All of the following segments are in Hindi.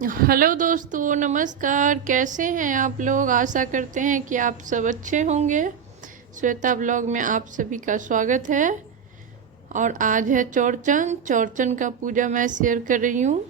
हेलो दोस्तों, नमस्कार। कैसे हैं आप लोग? आशा करते हैं कि आप सब अच्छे होंगे। श्वेता ब्लॉग में आप सभी का स्वागत है। और आज है चौरचन। चौरचन का पूजा मैं शेयर कर रही हूँ।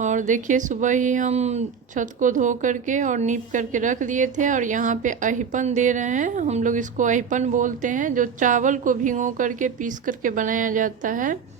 और देखिए, सुबह ही हम छत को धो करके और नीप करके रख दिए थे। और यहाँ पे अहिपन दे रहे हैं। हम लोग इसको अहिपन बोलते हैं, जो चावल को भिगो करके पीस करके बनाया जाता है।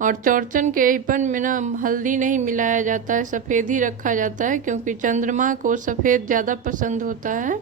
और चौरचन के अहिपन में ना हल्दी नहीं मिलाया जाता है, सफ़ेद ही रखा जाता है, क्योंकि चंद्रमा को सफ़ेद ज़्यादा पसंद होता है।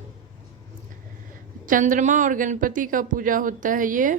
चंद्रमा और गणपति का पूजा होता है ये।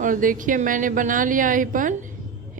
और देखिए, मैंने बना लिया अहिपन।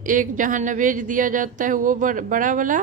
एक जहाँ नवेज दिया जाता है वो बड़ा वाला,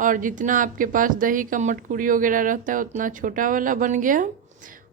और जितना आपके पास दही का मटकूरी वगैरह रहता है उतना छोटा वाला बन गया।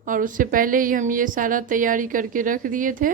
और उससे पहले ही हम ये सारा तैयारी करके रख दिए थे।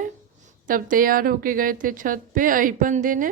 तब तैयार होके गए थे छत पे अहिपन देने।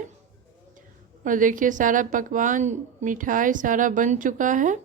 और देखिए, सारा पकवान मिठाई सारा बन चुका है।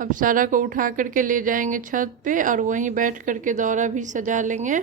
अब सारा को उठा करके ले जाएंगे छत पे, और वहीं बैठ करके दौरा भी सजा लेंगे।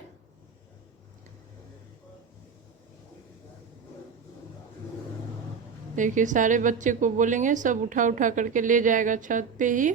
देखिए, सारे बच्चे को बोलेंगे, सब उठा उठा करके ले जाएगा छत पे ही।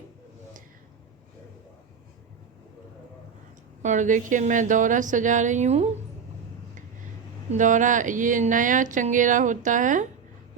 और देखिए, मैं दौरा सजा रही हूँ। दौरा ये नया चंगेरा होता है,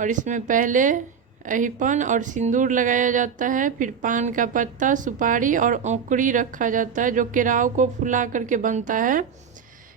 और इसमें पहले अहिपन और सिंदूर लगाया जाता है। फिर पान का पत्ता, सुपारी और औंकड़ी रखा जाता है, जो केराव को फुला करके बनता है।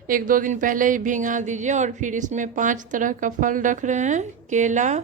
1-2 दिन पहले ही भिंगा दीजिए। और फिर इसमें 5 तरह का फल रख रहे हैं। केला,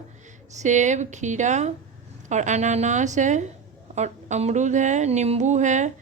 सेब, खीरा और अनानास है, और अमरूद है, नींबू है,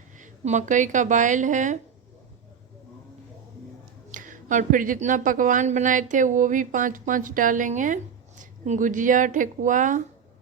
मकई का बाइल है। और फिर जितना पकवान बनाए थे वो भी 5-5 डालेंगे। गुजिया, ठेकुआ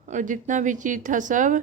और जितना भी चीज़ था सब।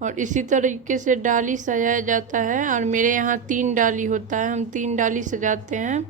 और इसी तरीके से डाली सजाया जाता है। और मेरे यहाँ 3 डाली होता है, हम 3 डाली सजाते हैं।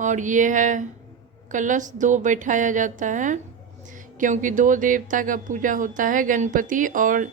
और ये है कलश 2 बैठाया जाता है, क्योंकि 2 देवता का पूजा होता है, गणपति और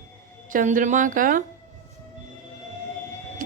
चंद्रमा का।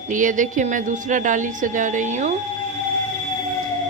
ये देखिए, मैं दूसरा डाली सजा रही हूँ,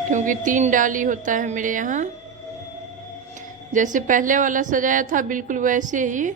क्योंकि 3 डाली होता है मेरे यहाँ। जैसे पहले वाला सजाया था बिल्कुल वैसे ही।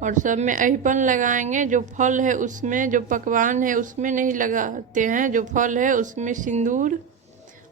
और सब में अहिपन लगाएंगे। जो फल है उसमें, जो पकवान है उसमें नहीं लगाते हैं, जो फल है उसमें सिंदूर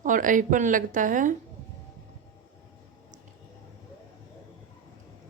और अहिपन लगता है।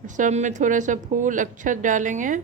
सब में थोड़ा सा फूल अक्षत डालेंगे।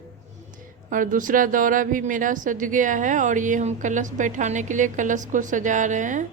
और दूसरा दौरा भी मेरा सज गया है। और ये हम कलश बैठाने के लिए कलश को सजा रहे हैं।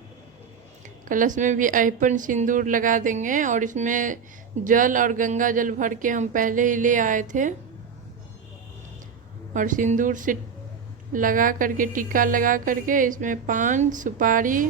कलश में भी अहिपन सिंदूर लगा देंगे। और इसमें जल और गंगा जल भर के हम पहले ही ले आए थे। और सिंदूर से लगा करके, टीका लगा करके, इसमें पान, सुपारी,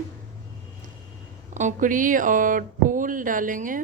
औंकड़ी और फूल डालेंगे।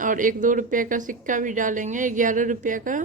और 1-2 रुपये का सिक्का भी डालेंगे, 11 रुपये का।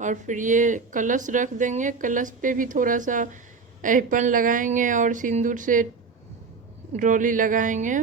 और फिर ये कलश रख देंगे। कलश पे भी थोड़ा सा अहिपन लगाएंगे और सिंदूर से डोली लगाएंगे।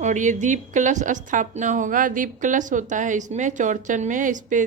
और ये दीप कलश स्थापना होगा। दीप कलश होता है इसमें चौरचन में, इस पे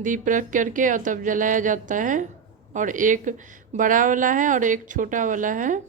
दीप रख करके और तब जलाया जाता है। और एक बड़ा वाला है और एक छोटा वाला है।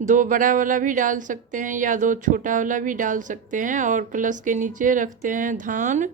2 बड़ा वाला भी डाल सकते हैं या 2 छोटा वाला भी डाल सकते हैं। और कलश के नीचे रखते हैं धान।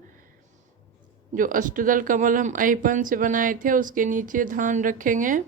जो अष्टदल कमल हम अहिपन से बनाए थे उसके नीचे धान रखेंगे,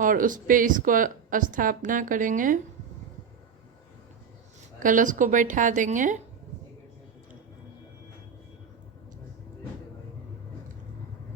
और उस पे इसको स्थापना करेंगे। कलश को बैठा देंगे।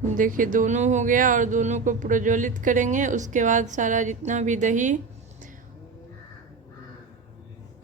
देखिए, दोनों हो गया। और दोनों को प्रज्वलित करेंगे। उसके बाद सारा जितना भी दही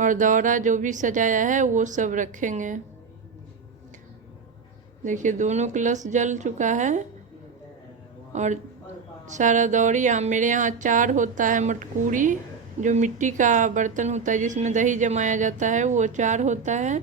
और दौरा जो भी सजाया है वो सब रखेंगे। देखिए, दोनों कलश जल चुका है। और सारा दौरी मेरे यहाँ 4 होता है मटकूरी, जो मिट्टी का बर्तन होता है जिसमें दही जमाया जाता है, वो 4 होता है।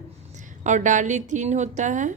और डाली 3 होता है।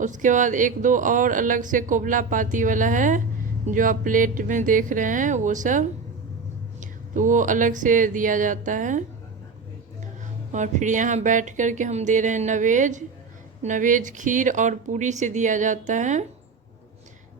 उसके बाद 1-2 और अलग से कोबला पाती वाला है, जो आप प्लेट में देख रहे हैं वो सब, तो वो अलग से दिया जाता है। और फिर यहाँ बैठ कर के हम दे रहे हैं नवेज। नवेज खीर और पूरी से दिया जाता है।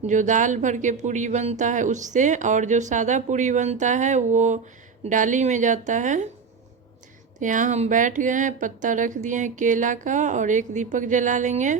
जो दाल भर के पूड़ी बनता है उससे, और जो सादा पूड़ी बनता है वो डाली में जाता है। तो यहाँ हम बैठ गए हैं, पत्ता रख दिए हैं केला का, और एक दीपक जला लेंगे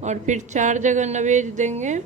और फिर 4 जगह नैवेद्य देंगे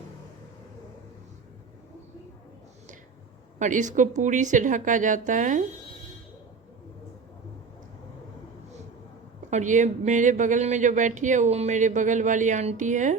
और इसको पूड़ी से ढका जाता है। और ये मेरे बगल में जो बैठी है वो मेरे बगल वाली आंटी है,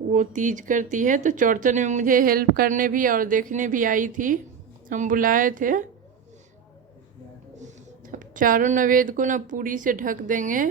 वो तीज करती है, तो चौरचन में मुझे हेल्प करने भी और देखने भी आई थी, हम बुलाए थे। चारों नैवेद्य को ना पूड़ी से ढक देंगे,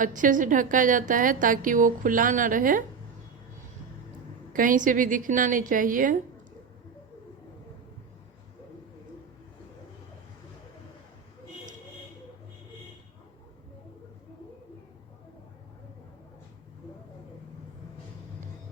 अच्छे से ढका जाता है ताकि वो खुला ना रहे, कहीं से भी दिखना नहीं चाहिए।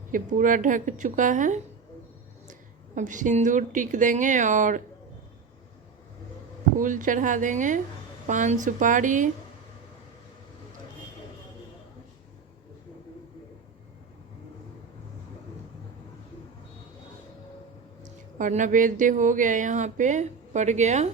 ये पूरा ढक चुका है। अब सिंदूर टिक देंगे और फूल चढ़ा देंगे, पान सुपारी, और नैवेद्य हो गया, यहाँ पे पड़ गया।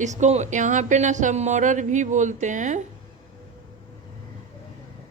इसको यहाँ पे ना सब मौरर भी बोलते हैं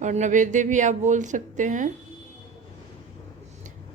और नैवेद्य भी आप बोल सकते हैं,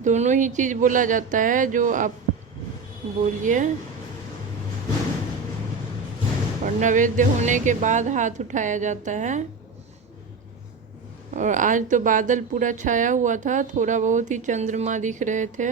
दोनों ही चीज़ बोला जाता है, जो आप बोलिए। और नैवेद्य होने के बाद हाथ उठाया जाता है। और आज तो बादल पूरा छाया हुआ था, थोड़ा बहुत ही चंद्रमा दिख रहे थे।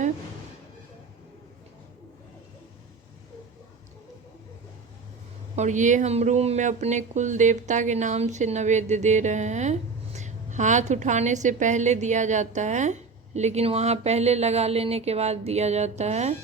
और ये हम रूम में अपने कुल देवता के नाम से नैवेद्य दे रहे हैं। हाथ उठाने से पहले दिया जाता है, लेकिन वहाँ पहले लगा लेने के बाद दिया जाता है।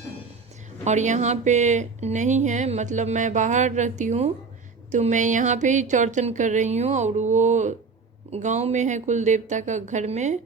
और यहाँ पे नहीं है, मतलब मैं बाहर रहती हूँ, तो मैं यहाँ पे ही चौरचन कर रही हूँ, और वो गांव में है कुल देवता का घर में।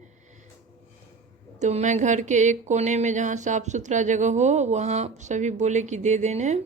तो मैं घर के एक कोने में जहाँ साफ़ सुथरा जगह हो वहाँ सभी बोले कि दे देने,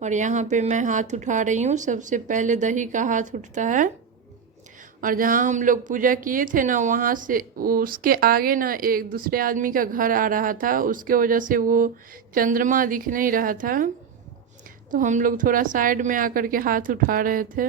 और यहाँ पे मैं हाथ उठा रही हूँ। सबसे पहले दही का हाथ उठता है, और जहाँ हम लोग पूजा किए थे ना, वहाँ से उसके आगे ना एक दूसरे आदमी का घर आ रहा था, उसके वजह से वो चंद्रमा दिख नहीं रहा था, तो हम लोग थोड़ा साइड में आकर के हाथ उठा रहे थे।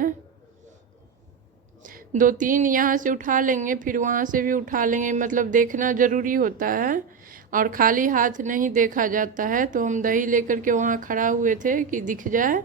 2-3 यहाँ से उठा लेंगे, फिर वहाँ से भी उठा लेंगे, मतलब देखना ज़रूरी होता है, और खाली हाथ नहीं देखा जाता है। तो हम दही लेकर के वहाँ खड़ा हुए थे कि दिख जाए,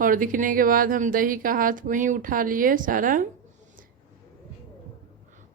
और दिखने के बाद हम दही का हाथ वहीं उठा लिए सारा,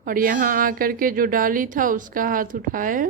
और यहाँ आकर के जो डाली था उसका हाथ उठाए।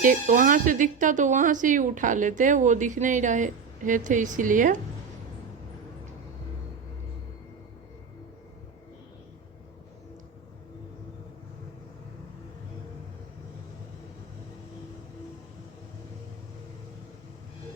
एक वहाँ से दिखता तो वहाँ से ही उठा लेते, वो दिख नहीं रहे थे इसीलिए।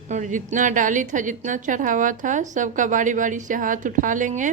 और जितना डाली था, जितना चढ़ावा था, सबका बारी बारी से हाथ उठा लेंगे।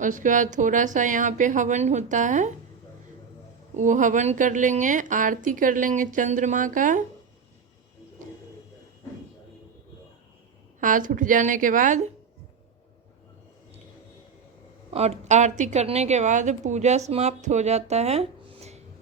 उसके बाद थोड़ा सा यहाँ पे हवन होता है, वो हवन कर लेंगे, आरती कर लेंगे चंद्रमा का। हाथ उठ जाने के बाद और आरती करने के बाद पूजा समाप्त हो जाता है।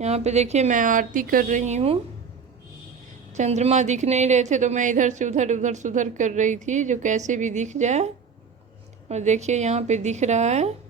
यहाँ पे देखिए मैं आरती कर रही हूँ, चंद्रमा दिख नहीं रहे थे तो मैं इधर से उधर कर रही थी, जो कैसे भी दिख जाए। और देखिए यहाँ पे दिख रहा है।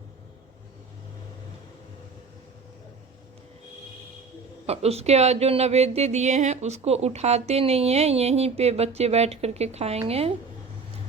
और उसके बाद जो नैवेद्य दिए हैं उसको उठाते नहीं हैं, यहीं पे बच्चे बैठ करके खाएंगे,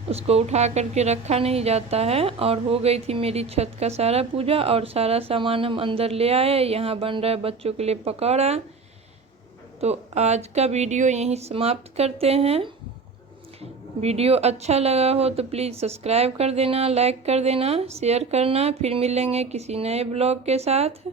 उसको उठा करके रखा नहीं जाता है। और हो गई थी मेरी छत का सारा पूजा, और सारा सामान हम अंदर ले आए। यहाँ बन रहा है बच्चों के लिए पकौड़ा। तो आज का वीडियो यहीं समाप्त करते हैं। वीडियो अच्छा लगा हो तो प्लीज़ सब्सक्राइब कर देना, लाइक कर देना, शेयर करना। फिर मिलेंगे किसी नए ब्लॉग के साथ।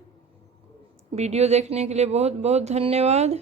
वीडियो देखने के लिए बहुत बहुत धन्यवाद।